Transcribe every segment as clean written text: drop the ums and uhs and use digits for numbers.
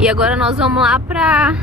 E agora nós vamos lá pra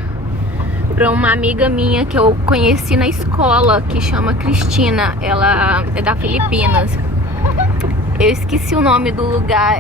uma amiga minha que eu conheci na escola, que chama Cristina. Ela é da Filipinas. Eu esqueci o nome do lugar,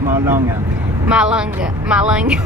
Malangen. Malangen.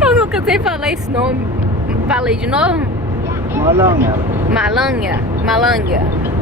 Eu nunca sei falar esse nome. Falei de novo? Malangen.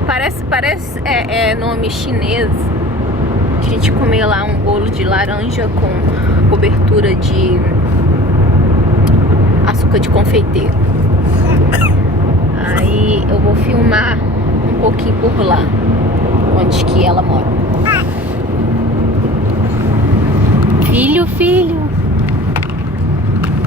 Parece nome chinês. A gente comeu lá um bolo de laranja com cobertura de açúcar de confeiteiro. Aí eu vou filmar um pouquinho por lá, onde que ela mora. Filho.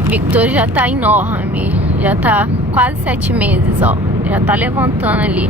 Victor já tá enorme. Já tá quase 7 meses, ó. Já tá levantando ali.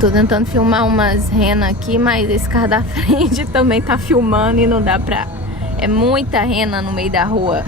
Tô tentando filmar umas renas aqui, mas esse carro da frente também tá filmando e não dá pra... É muita rena no meio da rua.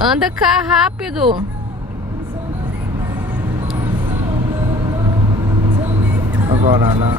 Anda cá rápido. Agora, né?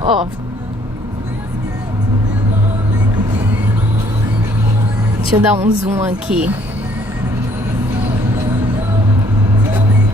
Ó. Deixa eu dar um zoom aqui.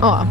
Ó.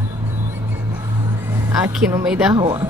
Aqui no meio da rua.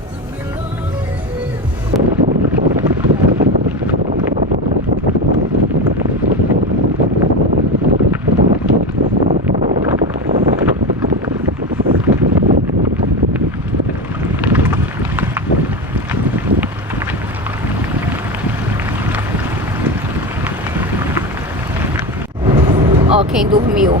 Ó, quem dormiu.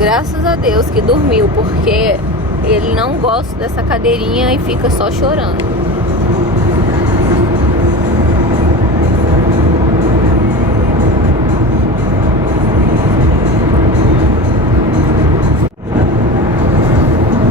Graças a Deus que dormiu, porque ele não gosta dessa cadeirinha e fica só chorando.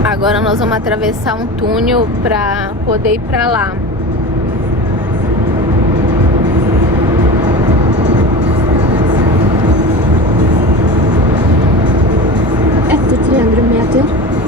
Agora nós vamos atravessar um túnel pra poder ir pra lá.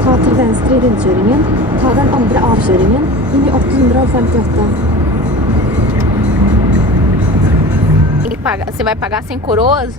Ta til venstre i rundkjøringen. Ta den andre avkjøringen inn i 858. Você vai pagar 100 coroas?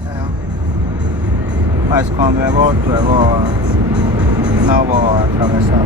Mas quando eu volto, não vou atravessar.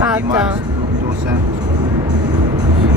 Ah, tá. 200.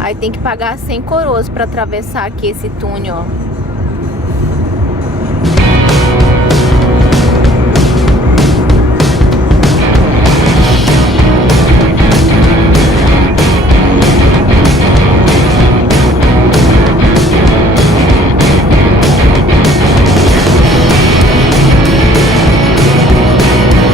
Aí tem que pagar 100 coroas pra atravessar aqui esse túnel, ó.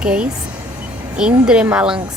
Que é isso? Malangen.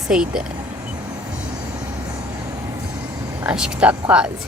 Acho que tá quase.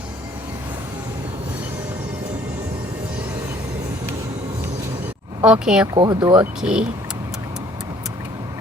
Ó quem acordou aqui.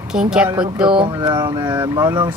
Quem que acordou? Malangen.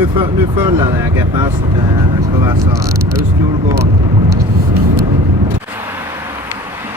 Nu følger jeg GPS skal være sånn Østjordgården.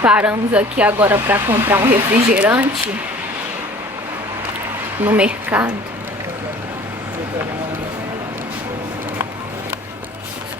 Paramos aqui agora para comprar um refrigerante no mercado.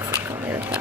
Essa câmera tá.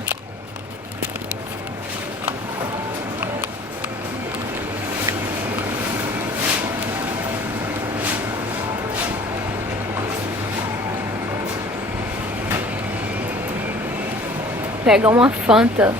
Pega uma Fanta.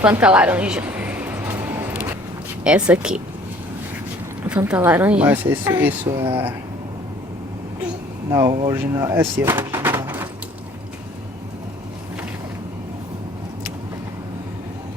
Fanta laranja. Essa aqui. Fanta laranja. Mas isso é... Não, original. Esse é original.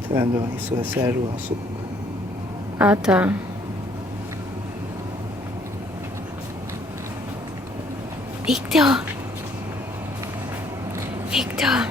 Tá vendo? Isso é zero açúcar. Ah, tá. Victor! Victor!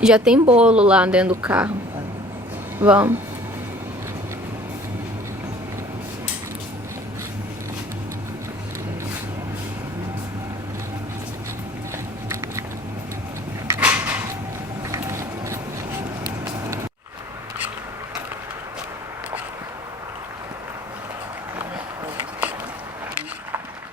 Já tem bolo lá dentro do carro. Vamos.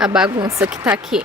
A bagunça que tá aqui.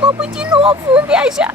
Vamos de novo viajar.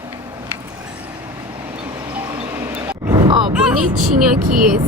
Ó, bonitinho aqui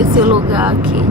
esse lugar aqui.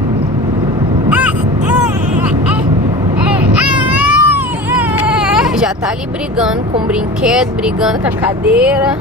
Já tá ali brigando com o brinquedo, brigando com a cadeira.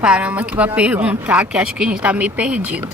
Paramos aqui pra perguntar, que acho que a gente tá meio perdido.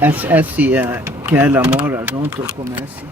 Esse que ela mora junto com esse.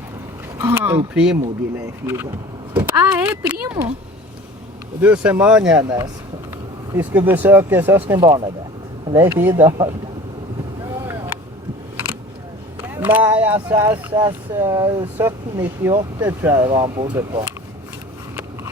É o primo de Leif. Ah, é primo? Du ser mannen hennes. Vi skulle besöka syskonbarnet där. Leif Ida. Nej, alltså 1798 tror jag var han bodde på.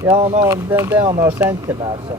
Ja, det han har sendt til meg, altså.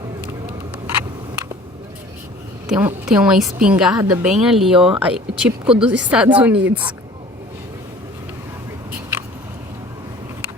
Tem uma espingarda bem ali, ó. Típico dos Estados Unidos.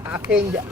Jeg finner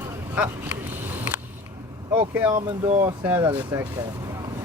Ok, ja, men da ser jeg det sikkert.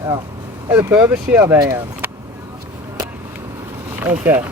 Ja. Er det på oversiden av veien? Ok, ja.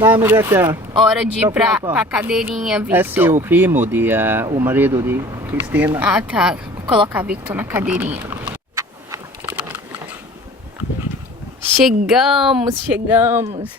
Nei, men dette... Hora de ir pra cadeirinha, Victor. Esse é o primo de o marido de Cristina. Ah, tá. Vou colocar Victor na cadeirinha. Chegamos, chegamos.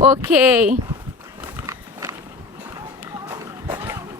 Ok.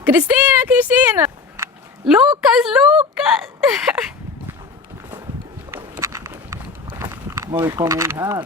Cristina, Cristina! Lucas, Lucas! Må vi komme inn her?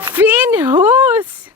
Fin hus!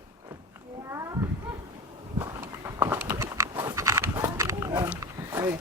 Hei.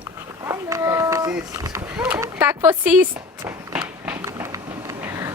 Takk for sist. Tack för sist.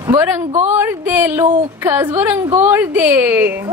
Våran gårde, Lucas, våran gårde.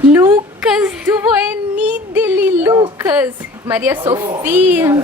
Lucas, du var en nydelig Lucas. Maria Sofia.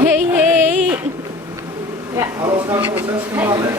Hej, hej.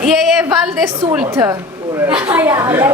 Jeg er veldig sulten.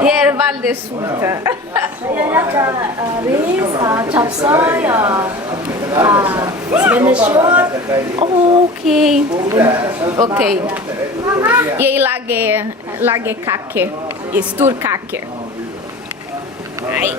Jeg er veldig sulten. ris, chapsoy, sveneskjøtt. Ok. Ok. Jeg lager kake. Stor kake. Nei.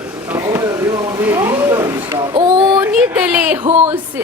Nydelig hus.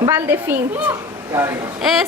Veldig fint.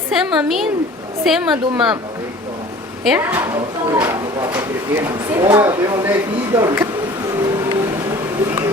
Sema min. Sema do mamma. Ja?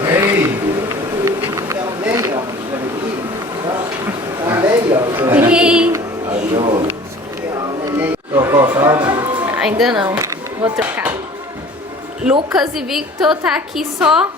Hej! Hej. Trocou a fralda? Ainda não. Vou trocar. Lucas e Victor tá aqui só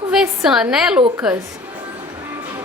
conversando, né, Lucas?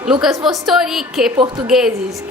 Lucas vostorique portugueses.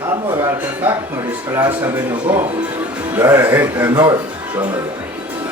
Han må være perfekt når de skal lære seg å begynne å gå. Det är helt enormt, känner jag.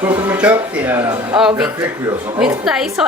Hvor kan vi kjøpe de her? Ó, Det fick vi oss av. Victor tá aí só. Ó.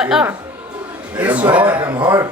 De har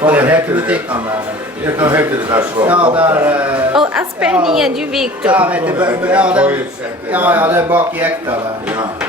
på Och det är butiken där. Jag kan heta det där svart. Ja, där... Oh, as perninhas de Victor. Ja, vet du, ja, det är bak i äkta där. Ja.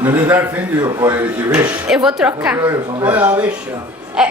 Men det där finner ju på lite Wish. Eu vou trocar. De gör ju som det. Ja, visst ja.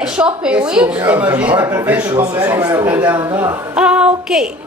Shopping Det Wish? är maskiner perfekt att komma välja till den där. Ah, okej.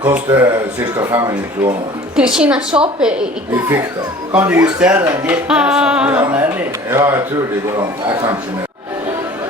Kostar sista 500 kronor. Cristina shopping. Vi fick det. Kan du justera den lite Ah. så den är det. Ja, jag tror det går långt. Jag kan inte mer.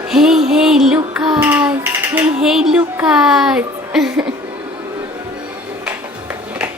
Hey, hey, Lucas. Hey, hey, Lucas.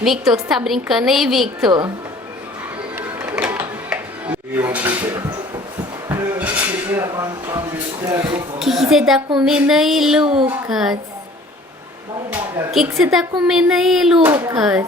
Victor, você tá brincando aí, Victor? O que você tá comendo aí, Lucas? O que você tá comendo aí, Lucas?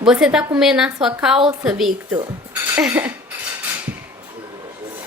Você tá comendo a sua calça, Victor?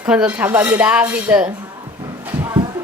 Quando eu tava grávida,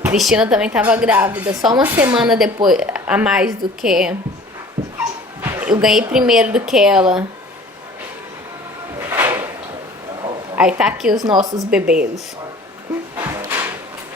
Cristina também tava grávida, só uma semana depois, a mais do que... Eu ganhei primeiro do que ela. Aí tá aqui os nossos bebês.